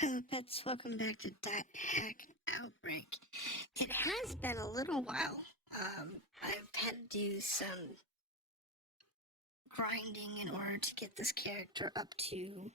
Hello pets, welcome back to .hack Outbreak. It has been a little while. I've had to do some grinding in order to get this character up to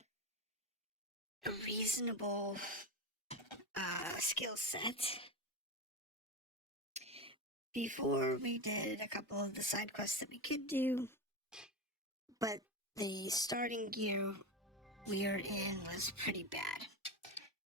a reasonable skill set. Before we did a couple of the side quests that we could do, but the starting gear we were in was pretty bad.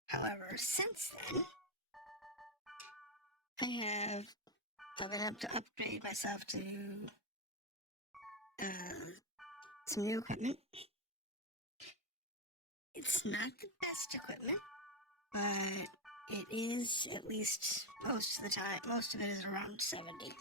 However, since then, I've been able to upgrade myself to some new equipment. It's not the best equipment, but it is, at least most of the time, most of it is around 70.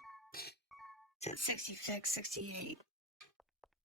So it's 66, 68.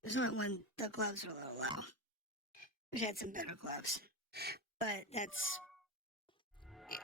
There's only one, the gloves are a little low. We've had some better gloves. But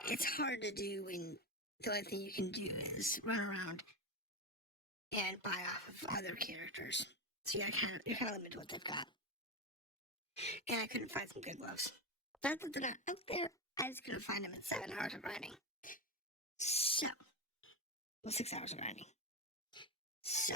it's hard to do when the only thing you can do is run around and buy off of other characters. So you're kind of limited to what they've got. And I couldn't find some good gloves. Not that they're not out there, I just couldn't find them in 7 hours of grinding. So, well, 6 hours of grinding. So,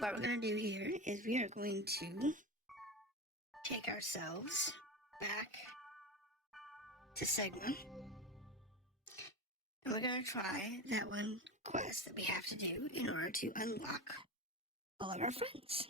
what we're going to do here is we are going to take ourselves back to Sigma. And we're going to try that one quest that we have to do in order to unlock all of our friends.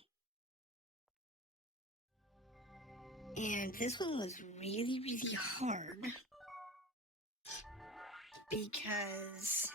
And this one was really, really hard because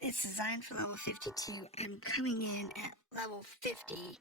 it's designed for level 52. I'm coming in at level 50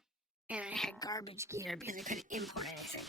and I had garbage gear because I couldn't import anything.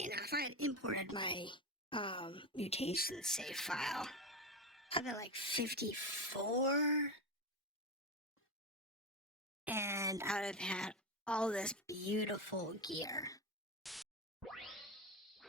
And if I had imported my mutation save file, I'd been like 54 and I would have had all this beautiful gear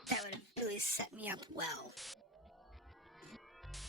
that would have really set me up well.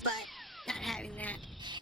But not having that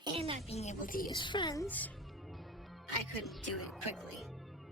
and not being able to use friends, I couldn't do it quickly.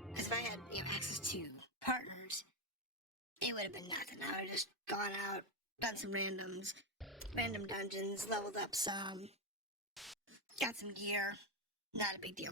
Because if I had access to partners, it would have been nothing. I would have just gone out, done some random dungeons, leveled up some, got some gear, not a big deal.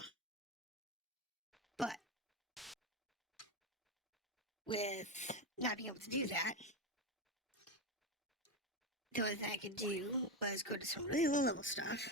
But with not being able to do that, the only thing I could do was go to some really low level stuff,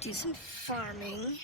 do some farming,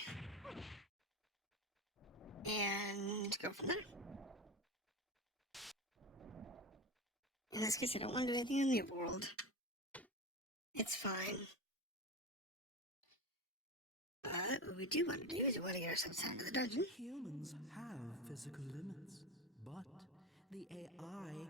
and go from there. In this case, I don't want to do anything in the world. It's fine. But what we do want to do is we want to get ourselves out of the dungeon. Humans have physical limits, but the AI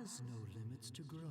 has no limits to growth.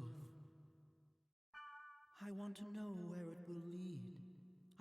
I want to know where it will lead.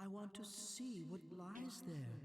I want to see what lies there.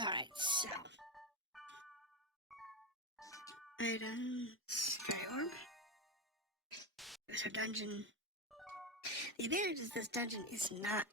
Alright, so. Items. Fairy orb. There's our dungeon. The advantage is this dungeon is not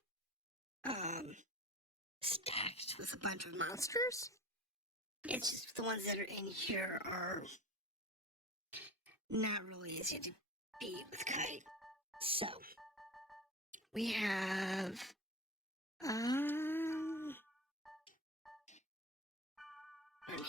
stacked with a bunch of monsters. It's just the ones that are in here are not really easy to beat with Kite. So we have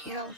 Hill.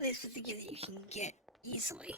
At least with the gear that you can get easily.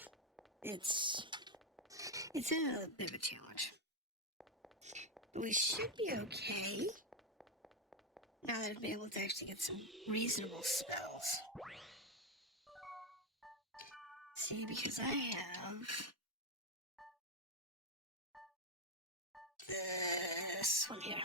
It's a bit of a challenge. But we should be okay. Now that I've been able to actually get some reasonable spells. See, because I have this one here.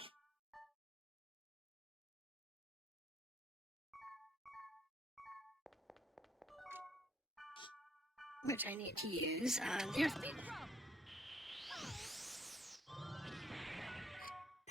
Which I need to use on the Earthbeam.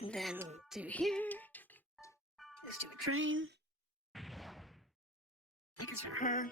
And then we'll do here. Let's do a drain. I guess for her.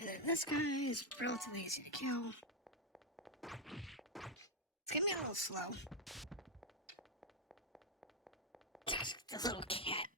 And then this guy is relatively easy to kill. It's gonna be a little slow. The little cat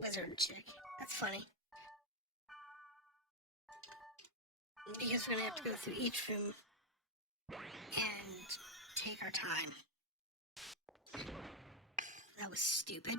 wizard chick. That's funny. Because we're gonna have to go through each room and take our time. That was stupid.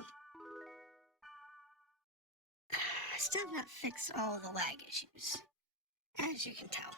I still have not fixed all the lag issues, as you can tell.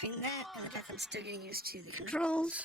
Between that and the fact I'm still getting used to the controls,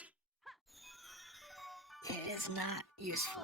it is not useful.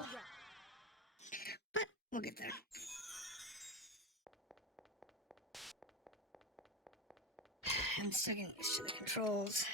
But we'll get there. I'm still getting used to the controls.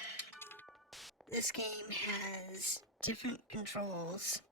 This game has different controls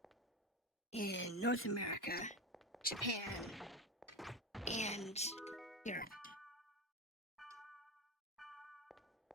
in North America, Japan, and Europe.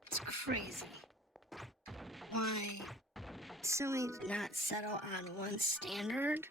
It's crazy. Why Sony did not settle on one standard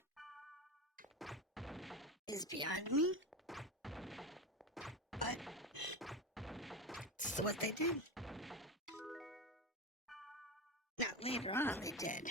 is beyond me. But it's what they did. Now, later on, they did.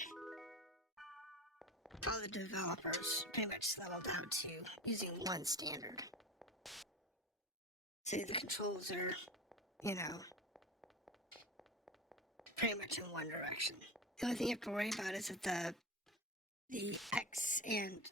All the developers pretty much settled down to using one standard. So the controls are, pretty much in one direction. The only thing you have to worry about is that the X and...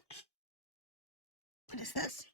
What is this?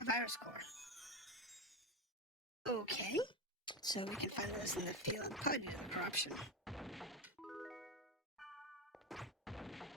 A virus core. Okay. So we can find those in the field, probably due to the corruption.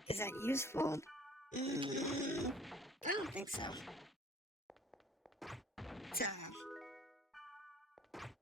Is that useful? I don't think so. It's a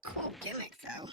cool gimmick, though.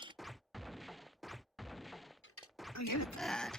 I'll give it that.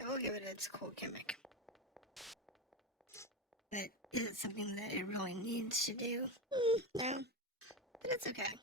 I will give it its cool gimmick. But is it something that it really needs to do? No. But it's okay.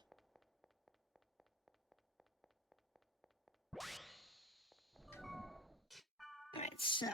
Alright, so.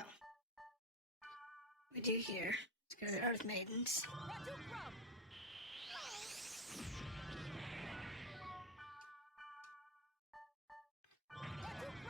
We do here. Let's go to the Earth Maidens.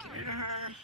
Get rid of her.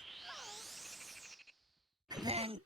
And then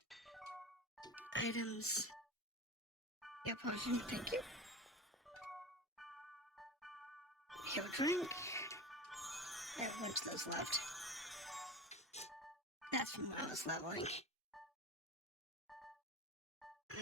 items. Yeah, potion, thank you. Heal drink. I have a bunch of those left. That's from when I was leveling. I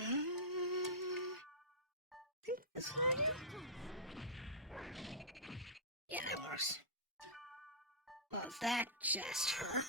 think this one. Yeah, that works. Well, that just hurt.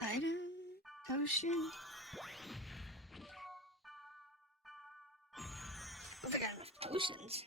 Item, potion. I got enough potions.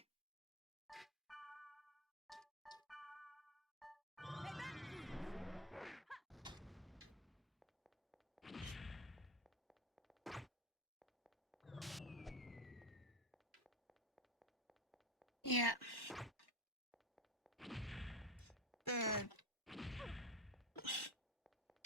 Yeah.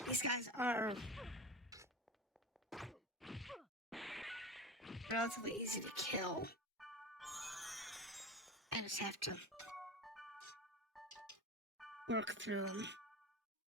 These guys are relatively easy to kill. I just have to work through them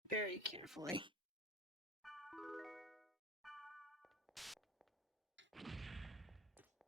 very carefully.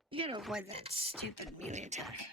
You gotta avoid that stupid melee attack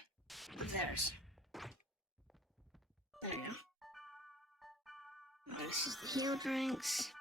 of theirs. There you go. This is the heal drinks.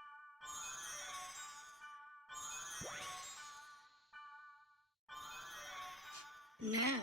Now,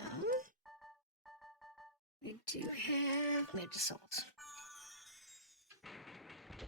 we do have mage assault.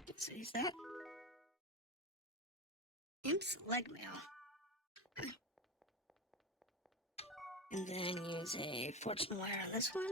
Let's use that. Imp's leg mail. Okay. And then use a fortune wire on this one.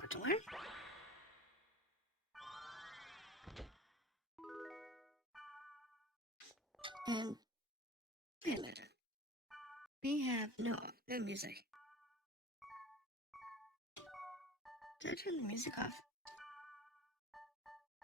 Fortune wire. And Wait a minute. We have no music. Did I turn the music off?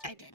I did.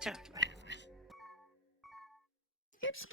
Turn it whatever. Oops.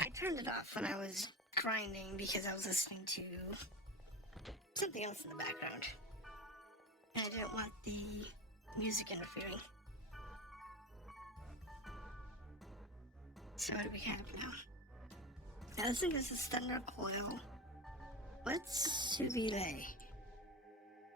I turned it off when I was grinding because I was listening to something else in the background. And I didn't want the music interfering. So what do we have now? Now this thing is a thunder coil. Vtuberen.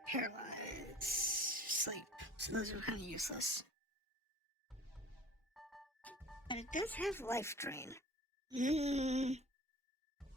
Paralyze. Sleep. So those are kind of useless. But it does have life drain.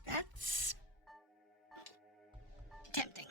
That's tempting.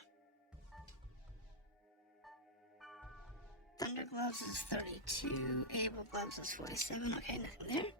Thunder Gloves is 32. Able Gloves is 47. Okay, nothing there.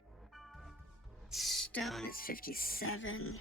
Stone is 57.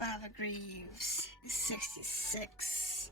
Lava Greaves is 66.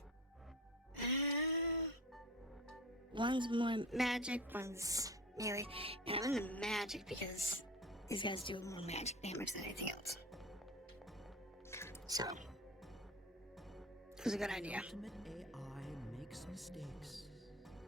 One's more magic, one's melee. And I'm in the magic because these guys do more magic damage than anything else. So, it was a good idea. Ultimate AI makes mistakes,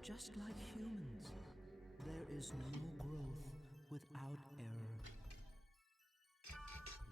just like humans. There is no growth without error.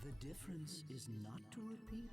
The difference is not to repeat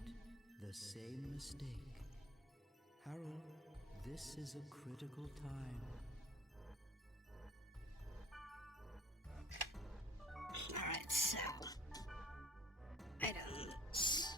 the same mistake. Harold, this is a critical time. Alright, so items.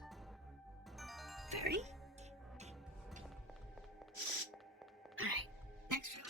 Very. Alright, next room.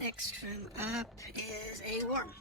Next room up is a worm.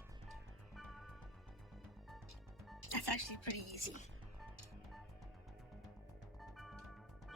That's actually pretty easy.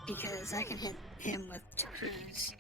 Because I can hit him with two crews.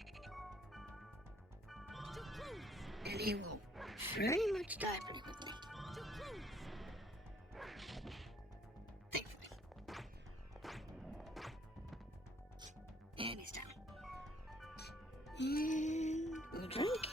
And he will very much die pretty quickly. Thankfully. And he's down. And we'll drink.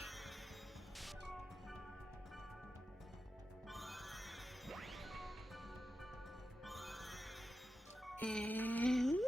And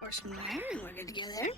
pour some wire and we're good to go there.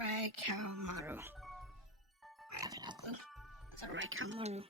Raikamaru. I have no clue. That's a Raikamaru.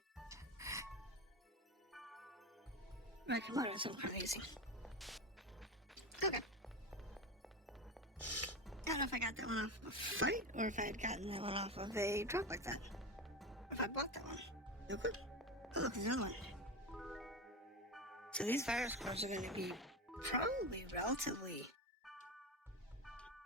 Raikamaru is so kind of easy. Okay. I don't know if I got that one off of a fight or if I had gotten that one off of a drop like that. Or if I bought that one. No clue. Oh, look, there's another one. So these virus cores are going to be probably relatively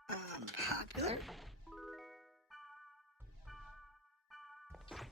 popular.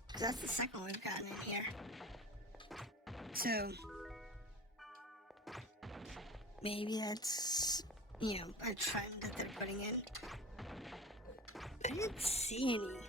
Because that's the second one we've gotten in here. So maybe that's, you know, a trend that they're putting in. I didn't see any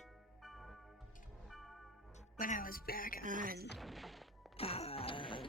when I was back on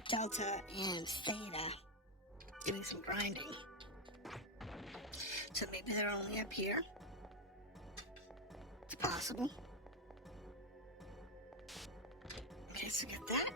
Delta and Theta doing some grinding. So maybe they're only up here. It's possible. Okay, so get that.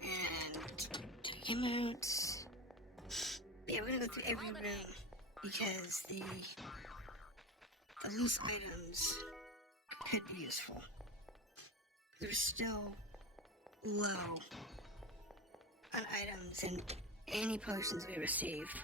And take him out. Yeah, we're gonna go through every room because the loose items could be useful. They're still low on items and any potions we receive.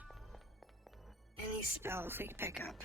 Any spells we can pick up.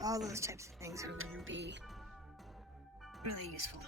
All those types of things are going to be really useful.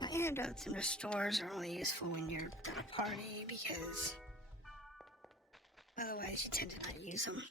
Now, antidotes and restores are only useful when you're at a party because otherwise you tend to not use them.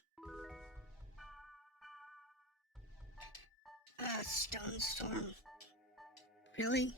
Stone Storm. Really?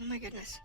Oh my goodness.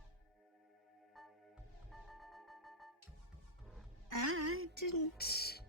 I didn't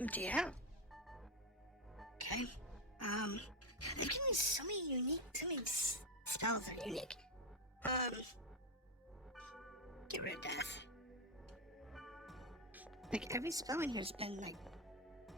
empty out. okay. They've given me so many spells that are unique. Get rid of death. Like, every spell in here has been, like,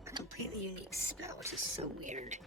a completely unique spell, which is so weird.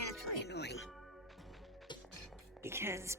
And it's really annoying. Because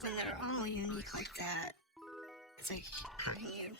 when they're all unique like that, it's like, how can you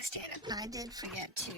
stand it? And I did forget to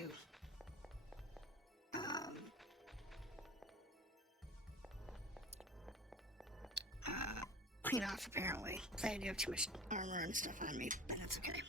clean off, apparently. So I do have too much armor and stuff on me, but that's okay.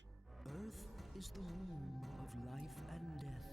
Earth is the womb of life and death,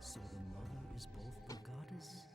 so the mother is both the goddess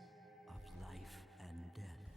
of life and death.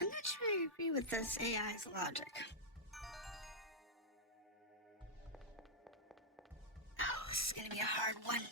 I'm not sure I agree with this AI's logic. Oh, this is gonna be a hard one.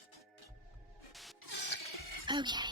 Okay.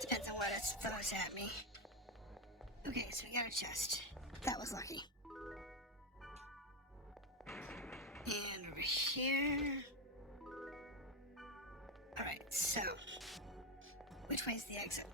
Depends on what it throws at me. Okay, so we got a chest. That was lucky. And over here. Alright, so. Which way's the exit?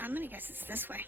I'm gonna guess it's this way.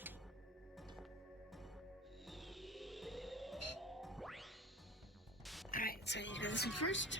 Alright, so I need to go this one first.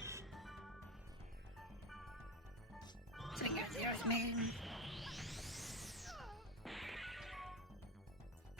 So I can get the Earth Maiden.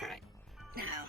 Alright, now.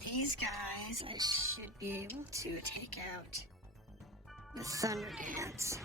These guys, I should be able to take out the Thunder Dance.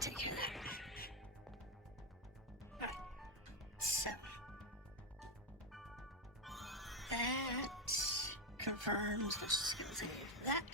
Take care of that. Alright, so. That confirms the skills I need for that.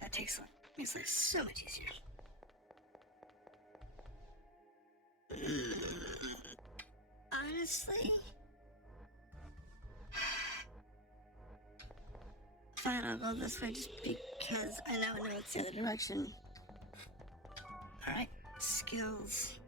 That makes life so much easier. Honestly, fine, I'll go this way just because I now know it's the other direction. Alright, skills.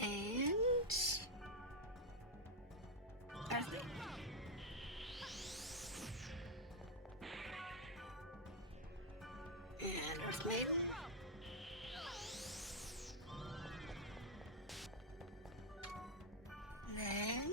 And Earth Maiden. And Earth Maiden. Then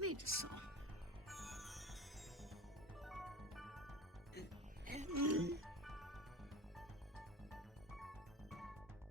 need a soul.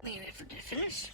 Wait for it to finish.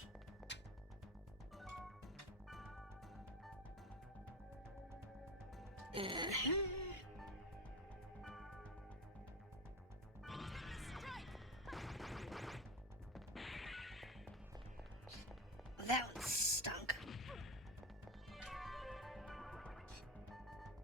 Well, that one stunk.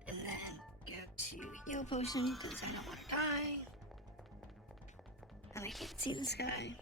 And then go to heal potion because I don't want to die. And I can't see this guy.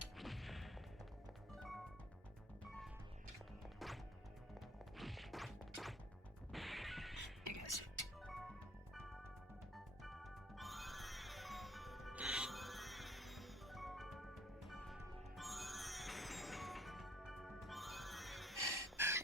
There goes.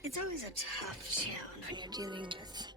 It's always a tough challenge when you're dealing with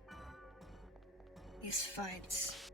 these fights.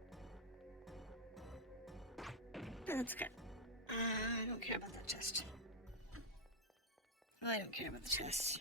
But that's good. I don't care about that chest. I don't care about the chest.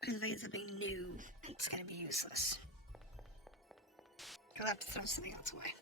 Because if I get something new, it's gonna be useless. I'll have to throw something else away.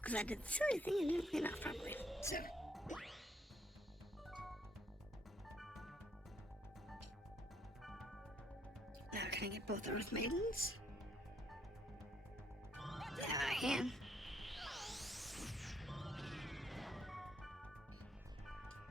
Because I did the silly thing and didn't clean off properly. So. Now, can I get both Earth Maidens? Yeah, I can.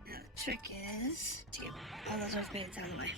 Now, the trick is to get all those Earth Maidens out of the way.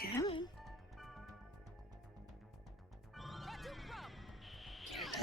Come on. Get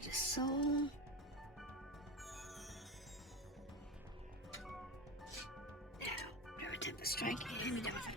Mage's Soul. Now, whatever type of strike, and be done with it.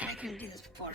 And I couldn't do this before.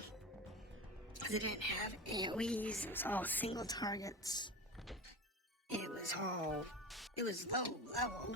Because it didn't have AoEs, it was all single targets. It was low level,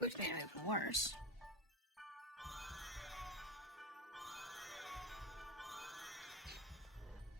which made it even worse.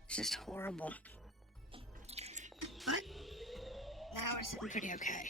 It's just horrible. But now we're sitting pretty okay.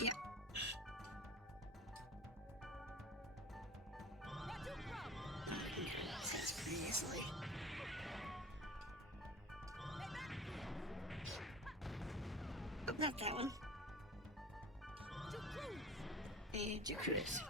Yeah. Says pretty easily. Oh, not that one. And to cruise.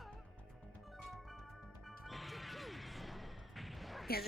Yeah,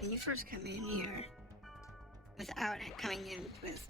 when you first come in here, without coming in with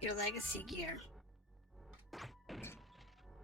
your legacy gear,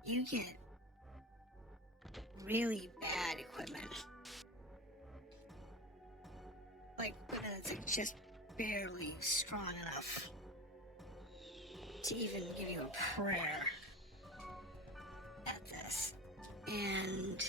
you get really bad equipment. Like equipment that's like just barely strong enough to even give you a prayer at this. And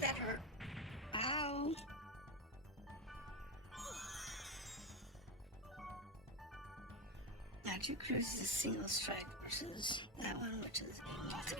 that hurt. Ow. Now, two cruises is a single strike versus that one, which is multi.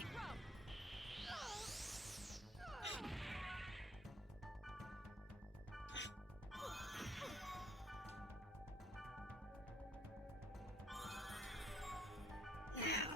Now,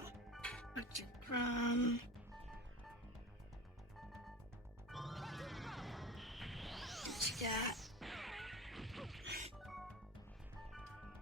what you from? What you got?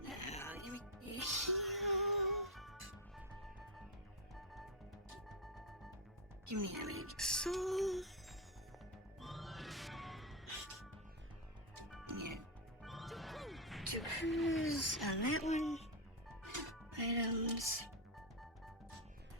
Now, give me a heal. Give me a Mage's Soul. Yeah. Two cruise on that one. Items.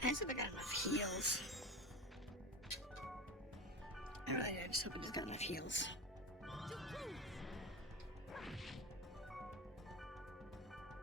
I just hope I got enough heals. I really did. I just hope I just got enough heals.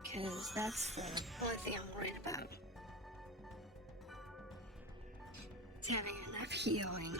Because that's the only thing I'm worried about. It's having enough healing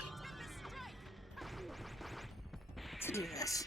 to do this.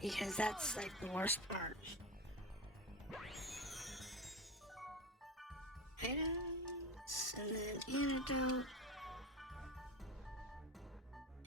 Because that's like the worst part. Items, and then antidote,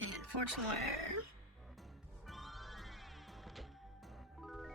and fortune wear.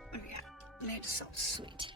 What do we got? Mage's Soul, sweet.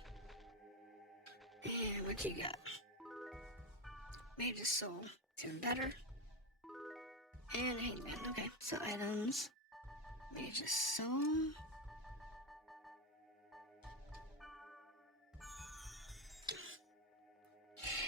And what you got? Mage's Soul, even better. And Hangman, okay. So items, Mage's Soul.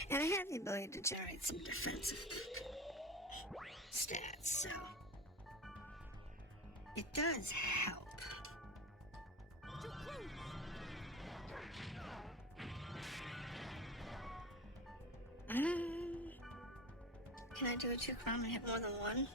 And I have the ability to generate some defensive stats, so it does help. Can I do a 2-crom and hit more than one?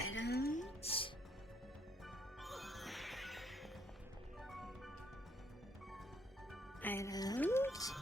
Items. Items.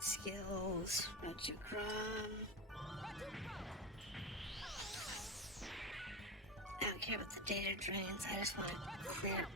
Skills. Vtuber. I don't care about the data drains. I just want to clear.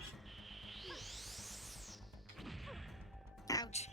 Ouch.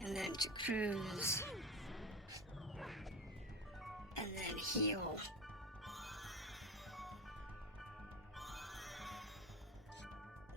And then to cruise. And then heal.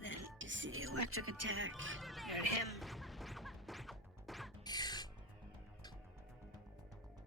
Then you see the electric attack. Hurt him.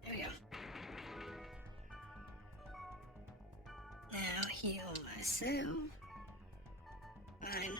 There we go. Now heal myself. Fine.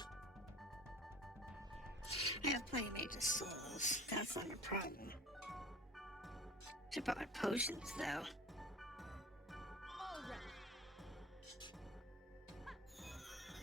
I have plenty of mages souls. That's not a problem. Should brought my potions though.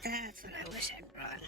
That's what I wish I'd brought.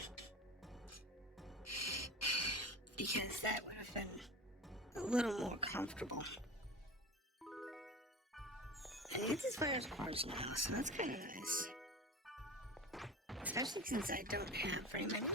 Because that would have been a little more comfortable. I get these players' cards now, so that's kind of nice. Especially since I don't have very many.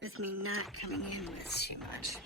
With me not coming in with too much.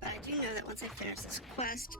But I do know that once I finish this quest,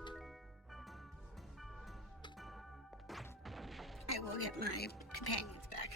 I will get my companions back.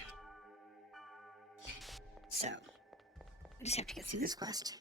So, I just have to get through this quest.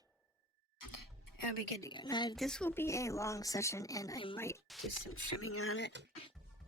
I'll be good to go. Now, this will be a long session, and I might do some trimming on it,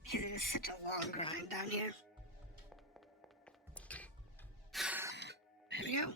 because it is such a long grind down here. Here we go.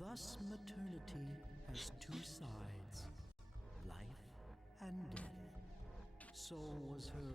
Thus maternity has two sides, life and death. So was her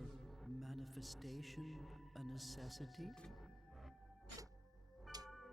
manifestation a necessity?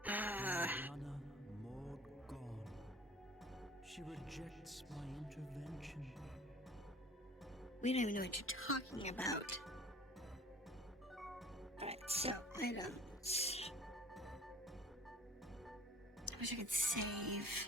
Diana Maud gone. She rejects my intervention. We don't even know what you're talking about. Alright, so items. I wish I could save.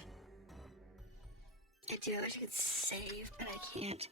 I do, I wish I could save, but I can't.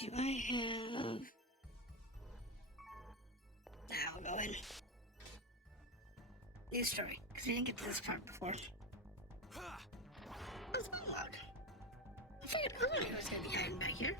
Do I have... I'll go in. New story, because we didn't get to this part before. What's my log? I figured I was going to be hiding back here.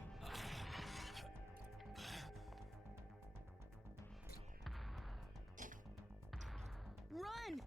Run!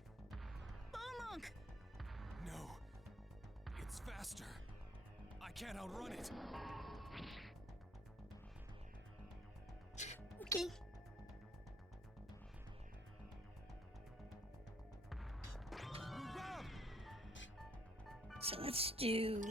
Bowmonk! No. It's faster. I can't outrun it. Okay. So let's do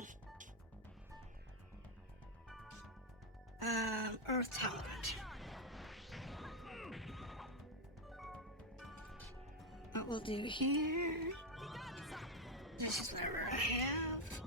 Earth Tolerant. What we'll do here, this is whatever I have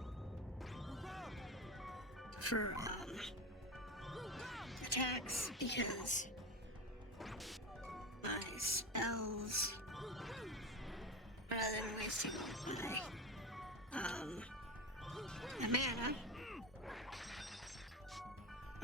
for attacks, because my spells, rather than wasting my mana,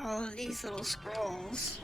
all of these little scrolls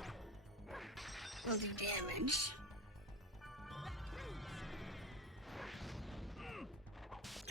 will do damage.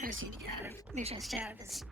I just need to get out of, make sure I stay out of his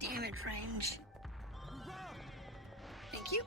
damage range. Thank you.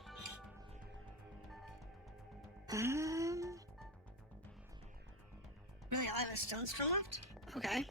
Really, all I have is stone storm left? Okay.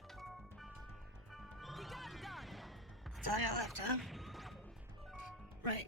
That's all I got left, huh? Right.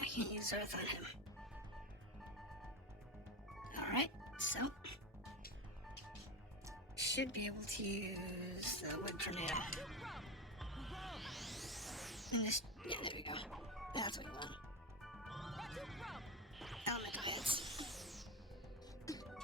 I can't use earth on him. Alright, so should be able to use the wood tornado. And just, yeah, there we go. That's what you want. Elemental hits.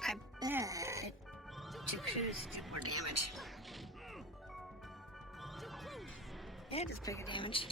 I bet two crews do more damage. Yeah, it does bigger damage.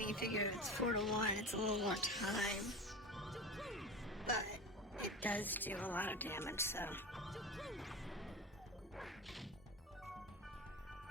You figure if it's 4-1, it's a little more time. But it does do a lot of damage, so.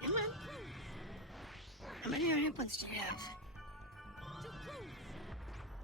Come on. How many hit points do you have?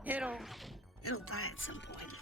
It'll die at some point.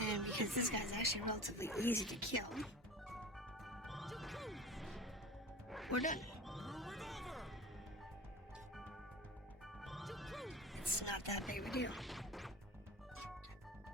And because this guy's actually relatively easy to kill, we're done. It's not that big of a deal.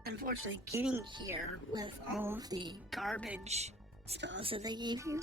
Unfortunately, getting here with all of the garbage spells that they gave you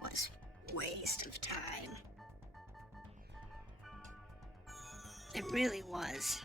was a waste of time. It really was.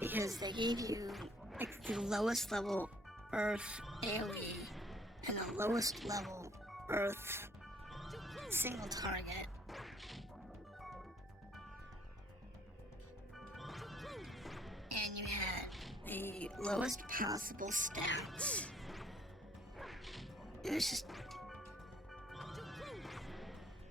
Because they gave you like the lowest level Earth AoE and the lowest level Earth single target. And you had the lowest possible stats. It was just,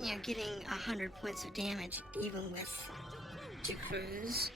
you know, getting 100 points of damage even with 2 crews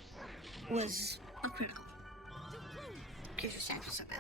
was critical. Because your stats were so bad.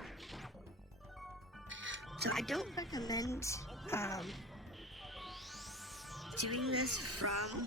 So I don't recommend doing this from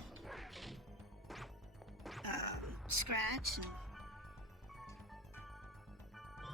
scratch and,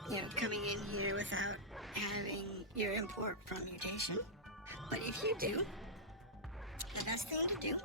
you know, coming in here without having your import from mutation. But if you do, the best thing to do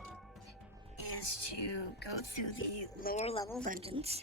is to go through the lower level dungeons,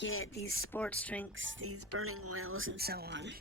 get these sports drinks, these burning oils, and so on.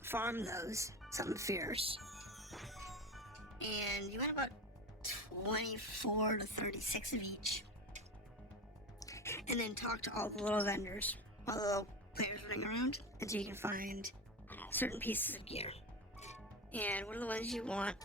Farm those, something fierce. And you want about 24 to 36 of each. And then talk to all the little vendors, all the little players running around, until you can find certain pieces of gear. And one of the ones you want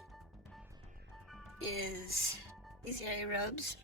is these area robes.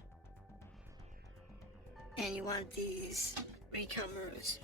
And you want these recomers.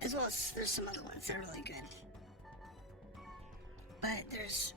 As well as there's some other ones that are really good. But there's,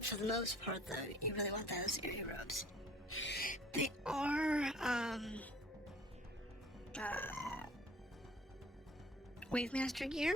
for the most part though, you really want those area robes. They are, Wavemaster gear,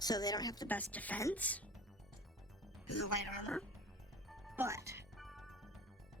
so they don't have the best defense because of light armor, but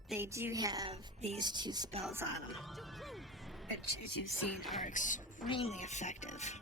they do have these 2 spells on them, which, as you've seen, are extremely effective.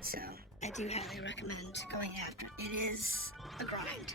So I do highly recommend going after it. It is a grind.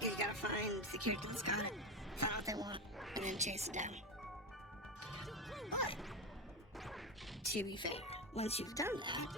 You gotta find the character that's got it, find out what they want, and then chase it down. But to be fair, once you've done that,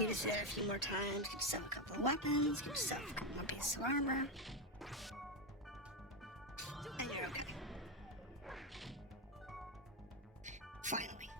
you just do that a few more times, get yourself a couple of weapons, get yourself a couple more pieces of armor, and you're okay. Finally.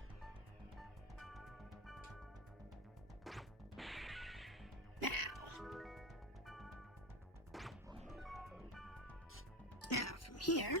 Now from here,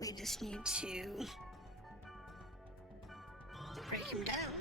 we just need to break him down.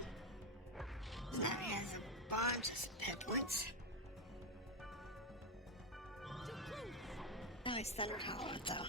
Now he has a bunch of piplets. Oh, he's Thunder Tolerant though.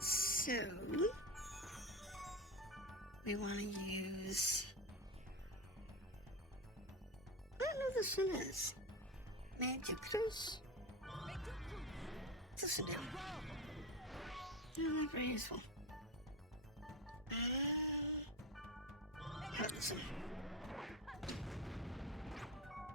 So we want to use, I don't know what this one is. Magicus? What's this one do? No, not very useful. How about this one?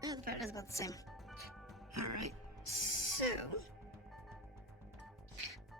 Oh, the part is about the same. Alright, so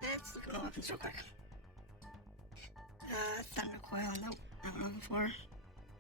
let's look at my weapons real quick. Thunder Coil, nope, I don't know before.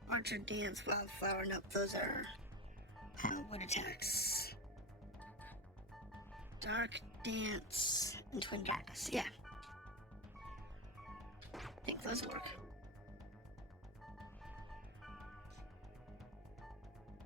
Archer Dance, Wildflower, nope, those are wood attacks. Dark Dance and Twin Darkness, yeah. I think those work.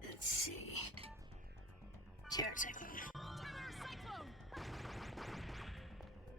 Let's see. Terror Cyclone.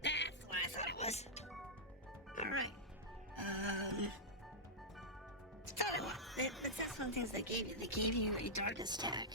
That's what I thought it was. Alright. That's one of the things they gave you. They gave you a darkness attack.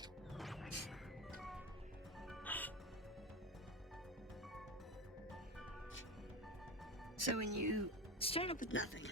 So when you start up with nothing,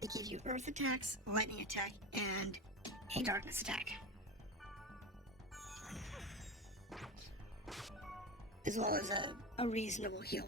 they give you earth attacks, lightning attack, and a darkness attack. As well as a reasonable heal.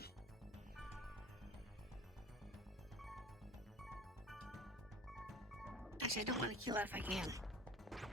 Actually, I don't want to kill that if I can.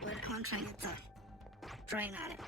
But I want to try and get the drain on it.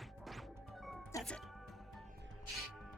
That's it.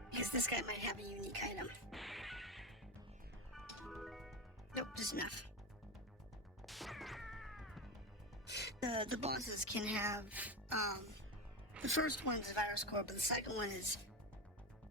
Because this guy might have a unique item. Nope, just enough. The bosses can have, the first one is a virus core, but the second one is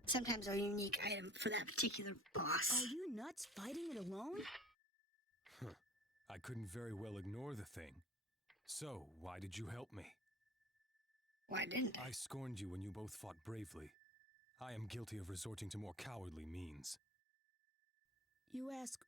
sometimes a unique item for that particular boss. Are you nuts fighting it alone? I couldn't very well ignore the thing. So, why did you help me? Why didn't I? I scorned you when you both fought bravely. I am guilty of resorting to more cowardly means. You ask,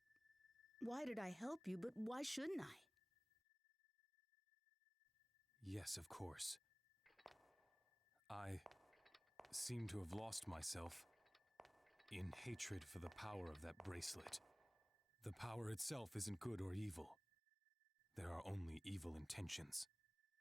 why did I help you, but why shouldn't I? Yes, of course. I seem to have lost myself in hatred for the power of that bracelet. The power itself isn't good or evil. There are only evil intentions.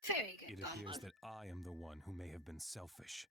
Very good, It appears Bonbon. that I am the one who may have been selfish.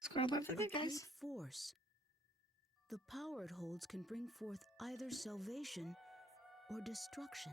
Scroll up for A the great guys. force. The power it holds can bring forth either salvation or destruction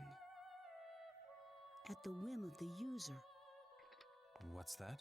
at the whim of the user. What's that?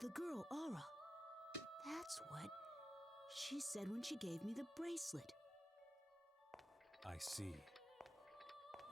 The girl, Aura. That's what she said when she gave me the bracelet. I see.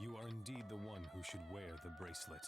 You are indeed the one who should wear the bracelet.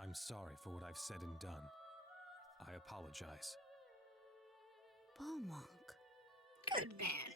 I'm sorry for what I've said and done. I apologize. Beaumonk. Good man.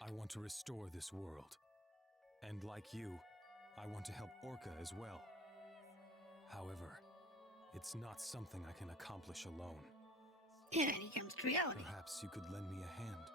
I want to restore this world. And like you, I want to help Orca as well. However, it's not something I can accomplish alone. And he comes to reality. Perhaps you could lend me a hand.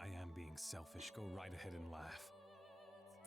I am being selfish. Go right ahead and laugh.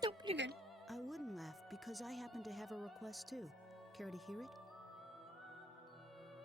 Nope, you're good. I wouldn't laugh because I happen to have a request too. Care to hear it?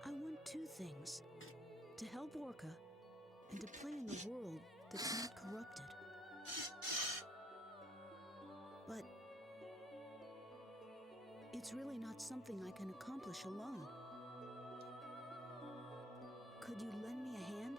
I want two things. To help Orca and to play in the world that's not corrupted. But it's really not something I can accomplish alone. Could you lend me a hand?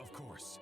Of course.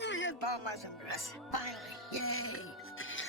I have Bonbon's dress. Finally. Yay.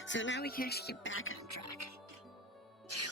So now we can actually get back on track.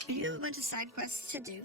We do have a bunch of side quests to do.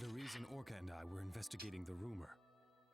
The reason Orca and I were investigating the rumor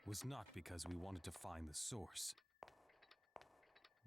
was not because we wanted to find the source,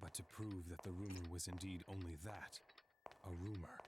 but to prove that the rumor was indeed only that, a rumor.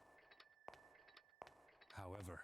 However,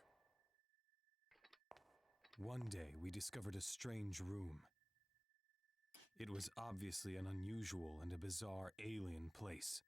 one day we discovered a strange room. It was obviously an unusual and a bizarre alien place.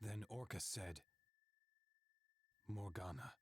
Then Orca said, Morgana,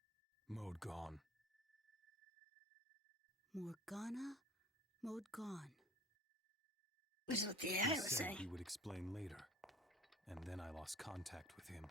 mode gone. Morgana, mode gone. Which is what the He AI was said saying. he would explain later, and then I lost contact with him.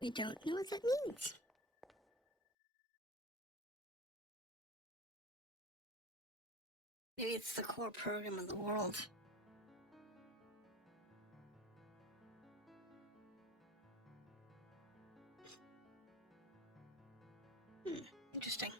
We don't know what that means. Maybe it's the core program of the world. Interesting.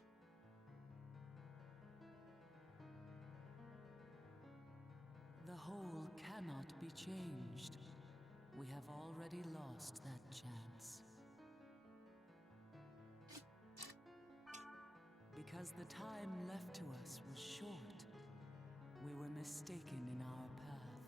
The whole cannot be changed. We have already lost that chance. Because the time left to us was short, we were mistaken in our path.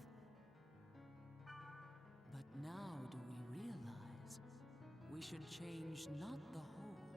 But now do we realize we should change not the whole,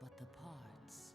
but the parts.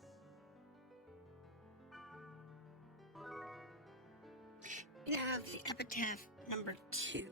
We now have the epitaph number 2.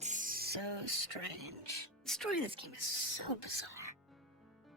So strange. The story of this game is so bizarre.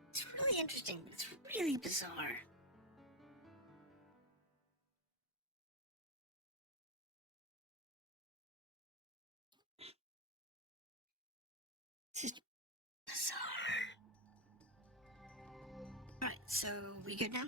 It's really interesting, but it's really bizarre. It's just bizarre. Alright, so we good now?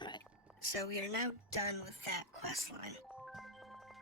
Alright, so we are now done with that quest line.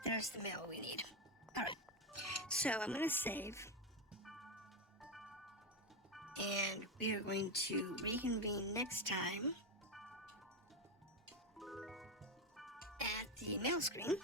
There's the mail we need. Alright, so I'm going to save. And we are going to reconvene next time at the mail screen.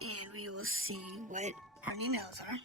And we will see what our new mails are.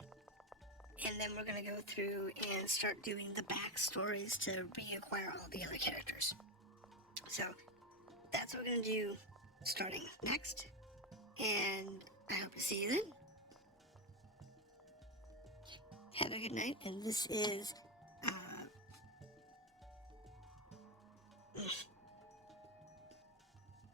and then we're going to go through and start doing the backstories to reacquire all the other characters. So that's what we're going to do starting next, and I hope to see you then. Have a good night, and this is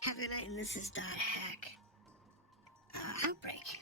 have a good night, and this is .hack Outbreak.